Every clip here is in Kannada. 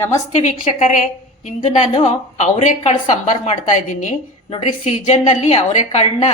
ನಮಸ್ತೆ ವೀಕ್ಷಕರೇ, ಇಂದು ನಾನು ಅವರೆಕಾಳು ಸಾಂಬಾರು ಮಾಡ್ತಾ ಇದ್ದೀನಿ. ನೋಡ್ರಿ, ಸೀಸನ್ನಲ್ಲಿ ಅವರೆಕಾಳನ್ನ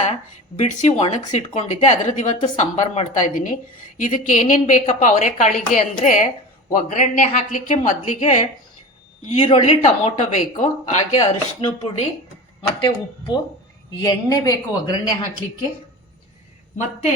ಬಿಡಿಸಿ ಒಣಗಿಸಿಟ್ಕೊಂಡಿದ್ದೆ, ಅದರದ್ದು ಇವತ್ತು ಸಾಂಬಾರು ಮಾಡ್ತಾ ಇದ್ದೀನಿ. ಇದಕ್ಕೆ ಏನೇನು ಬೇಕಪ್ಪ ಅವರೆಕಾಳಿಗೆ ಅಂದರೆ, ಒಗ್ಗರಣೆ ಹಾಕಲಿಕ್ಕೆ ಮೊದಲಿಗೆ ಈರುಳ್ಳಿ, ಟೊಮೊಟೊ ಬೇಕು, ಹಾಗೆ ಅರಿಶಿನ ಪುಡಿ ಮತ್ತು ಉಪ್ಪು, ಎಣ್ಣೆ ಬೇಕು ಒಗ್ಗರಣೆ ಹಾಕಲಿಕ್ಕೆ. ಮತ್ತು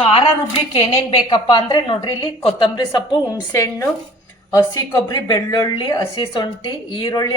ಖಾರ ರುಬ್ಲಿಕ್ಕೆ ಏನೇನು ಬೇಕಪ್ಪ ಅಂದರೆ ನೋಡ್ರಿ, ಇಲ್ಲಿ ಕೊತ್ತಂಬರಿ ಸೊಪ್ಪು, ಹುಣಸೆಹಣ್ಣು, ಹಸಿ ಕೊಬ್ಬರಿ, ಬೆಳ್ಳುಳ್ಳಿ, ಹಸಿ ಶುಂಠಿ, ಈರುಳ್ಳಿ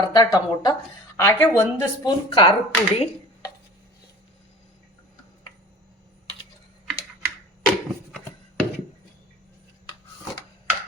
ಅರ್ಧ ಟೊಮೊಟೊ, ಹಾಗೆ 1 ಸ್ಪೂನ್ ಖಾರದ ಪುಡಿ,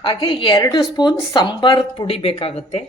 ಹಾಗೆ 2 ಸ್ಪೂನ್ ಸಾಂಬಾರದ ಪುಡಿ ಬೇಕಾಗುತ್ತೆ.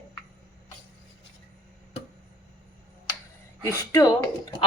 ಇಷ್ಟು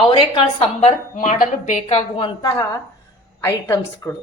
ಅವರೆಕಾಳು ಸಾಂಬಾರು ಮಾಡಲು ಬೇಕಾಗುವಂತಹ ಐಟಮ್ಸ್ಗಳು.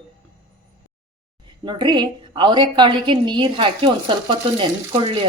ನೋಡ್ರಿ, ಅವರೆಕಾಳಿಗೆ ನೀರು ಹಾಕಿ ಒಂದು ಸ್ವಲ್ಪ ಹೊತ್ತು ನೆನ್ಕೊಳ್ಳಿ.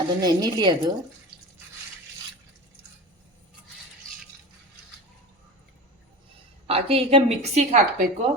ಅದು ನೆನಿಲಿ. ಹಾಗೆ ಈಗ ಮಿಕ್ಸಿಗೆ ಹಾಕಬೇಕು.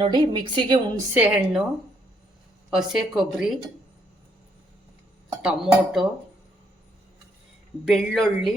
ನೋಡಿ, ಮಿಕ್ಸಿಗೆ ಹುಣಸೆ ಹಣ್ಣು, ಹಸಿ ಕೊಬ್ಬರಿ, ಟೊಮೊಟೊ, ಬೆಳ್ಳುಳ್ಳಿ,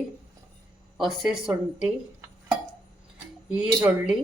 ಹಸಿ ಶುಂಠಿ, ಈರುಳ್ಳಿ,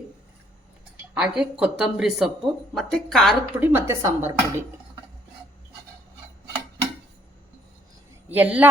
ಹಾಗೆ ಕೊತ್ತಂಬರಿ ಸೊಪ್ಪು ಮತ್ತು ಖಾರದ ಪುಡಿ ಮತ್ತು ಸಾಂಬಾರು ಪುಡಿ ಎಲ್ಲ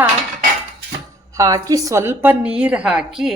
ಹಾಕಿ ಸ್ವಲ್ಪ ನೀರು ಹಾಕಿ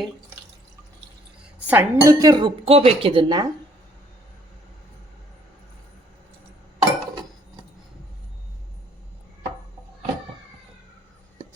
ಸಣ್ಣಕ್ಕೆ ರುಬ್ಕೋಬೇಕು. ಇದನ್ನು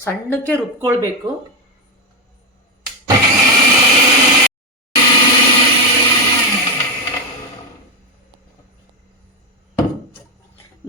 ಸಣ್ಣಕ್ಕೆ ರುಬ್ಕೊಳ್ಬೇಕು.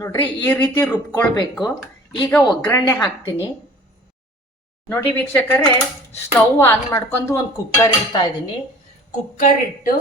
ನೋಡ್ರಿ, ಈ ರೀತಿ ರುಬ್ಕೊಳ್ಬೇಕು. ಈಗ ಒಗ್ಗರಣೆ ಹಾಕ್ತೀನಿ. ನೋಡಿ ವೀಕ್ಷಕರೇ, ಸ್ಟವ್ ಆನ್ ಮಾಡ್ಕೊಂಡು ಒಂದು ಕುಕ್ಕರ್ ಇಡ್ತಾ ಇದ್ದೀನಿ. ಕುಕ್ಕರ್ ಇಟ್ಟು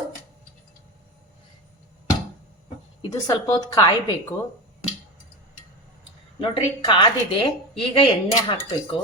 ಇದು ಸ್ವಲ್ಪ ಹೊತ್ತು ಕಾಯಬೇಕು. ನೋಡ್ರಿ, ಕಾದಿದೆ. ಈಗ ಎಣ್ಣೆ ಹಾಕಬೇಕು.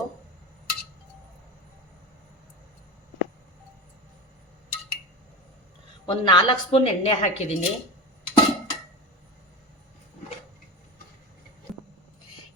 ಒಂದು 4 ಸ್ಪೂನ್ ಎಣ್ಣೆ ಹಾಕಿದ್ದೀನಿ.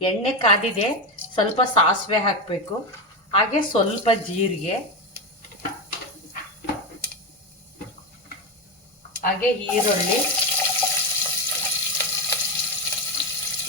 ಎಣ್ಣೆ ಕಾದಿದೆ. ಸ್ವಲ್ಪ ಸಾಸಿವೆ ಹಾಕಬೇಕು, ಹಾಗೆ ಸ್ವಲ್ಪ ಜೀರಿಗೆ, ಹಾಗೆ ಈರುಳ್ಳಿ.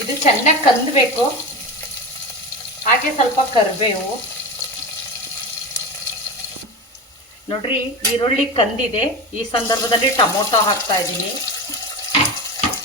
ಇದು ಚೆನ್ನಾಗಿ ಕಂದಬೇಕು. ಹಾಗೆ ಸ್ವಲ್ಪ ಕರಿಬೇವು. ನೋಡ್ರಿ, ಈರುಳ್ಳಿ ಕಂದಿದೆ. ಈ ಸಂದರ್ಭದಲ್ಲಿ ಟೊಮೊಟೊ ಹಾಕ್ತಾ ಇದ್ದೀನಿ.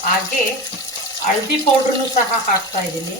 ಹಾಗೆ ಹಳದಿ ಪೌಡ್ರನ್ನು ಸಹ ಹಾಕ್ತಾ ಇದ್ದೀನಿ.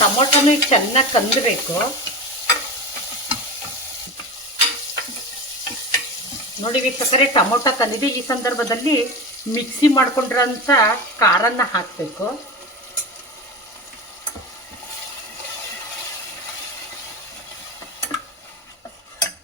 ಟೊಮೊಟೊನು ಚೆನ್ನಾಗಿ ಕಂದಬೇಕು. ನೋಡಿ ವೀಕ್ಷಕರೇ, ಟೊಮೊಟೊ ಕಂದಿದೆ. ಈ ಸಂದರ್ಭದಲ್ಲಿ ಮಿಕ್ಸಿ ಮಾಡ್ಕೊಂಡಿರೋಂಥ ಖಾರನ್ನ ಹಾಕಬೇಕು.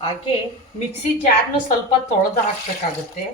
ಹಾಗೆ ಮಿಕ್ಸಿ ಜಾರ್ನು ಸ್ವಲ್ಪ ತೊಳೆದು ಹಾಕಬೇಕಾಗುತ್ತೆ.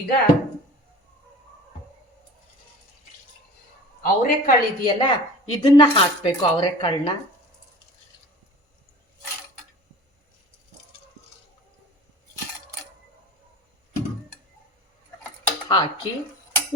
ಈಗ ಅವರೆಕಾಳು ಇದೆಯಲ್ಲ, ಇದನ್ನ ಹಾಕಬೇಕು. ಅವರೆಕಾಳನ್ನ ಹಾಕಿ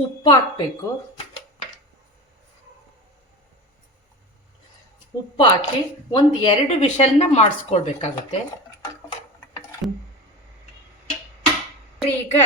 ಉಪ್ಪು ಹಾಕಬೇಕು. ಉಪ್ಪು ಹಾಕಿ 1-2 ವಿಷಲ್ನ ಮಾಡಿಸ್ಕೊಳ್ಬೇಕಾಗುತ್ತೆ. ಈಗ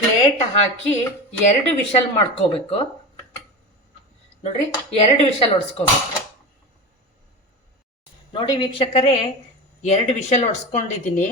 ಪ್ಲೇಟ್ ಹಾಕಿ 2 ವಿಷಲ್ ಮಾಡ್ಕೋಬೇಕು. ನೋಡ್ರಿ, 2 ವಿಷಲ್ ಹೊಡ್ಸ್ಕೋಬೇಕು. ನೋಡಿ ವೀಕ್ಷಕರೇ, 2 ವಿಷಲ್ ಹೊಡ್ಸ್ಕೊಂಡಿದ್ದೀನಿ.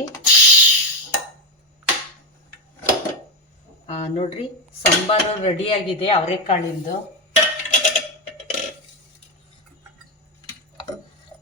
ನೋಡ್ರಿ, ಸಾಂಬಾರು ರೆಡಿಯಾಗಿದೆ ಅವರೆಕಾಳಿಂದು.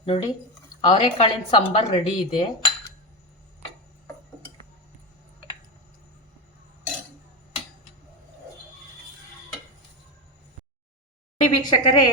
ನೋಡಿ, ಅವರೆಕಾಳಿನ ಸಾಂಬಾರು ರೆಡಿ ಇದೆ. ವೀಕ್ಷಕರೇ,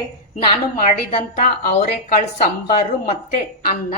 ನಾನು ಮಾಡಿದಂಥ ಅವರೆಕಾಳು ಸಾಂಬಾರು ಮತ್ತು ಅನ್ನ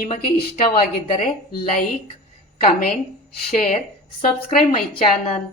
ನಿಮಗೆ ಇಷ್ಟವಾಗಿದ್ದರೆ like, comment, share, subscribe my channel.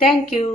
Thank you.